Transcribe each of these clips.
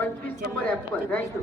25 number apple. Thank you.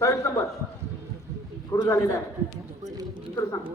27 number सुरू झालेला आहे. उत्तर सांग.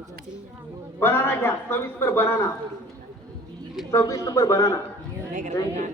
बनाना घ्या. 26 number banana. 26 number banana. Thank you.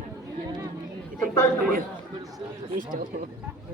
27 number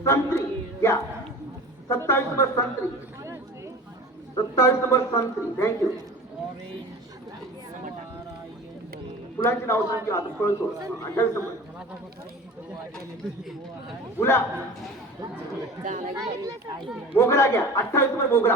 संत्री घ्या. 27 नंबर संत्री. 27 नंबर संत्री. थँक्यू. फुलांची नाव सांग. आता कळतो. 28 नंबर गुलाब. मोगरा घ्या. 28 नंबर मोगरा.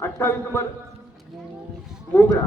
28 नंबर मोगरा.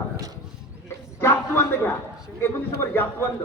जास्वंद घ्या. 19 नंबर जास्वंद.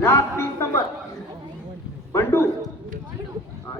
Last 30 number Bandu.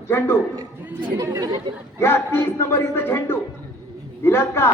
झेंडू घ्या. 30 नंबर इथं झेंडू दिलात का?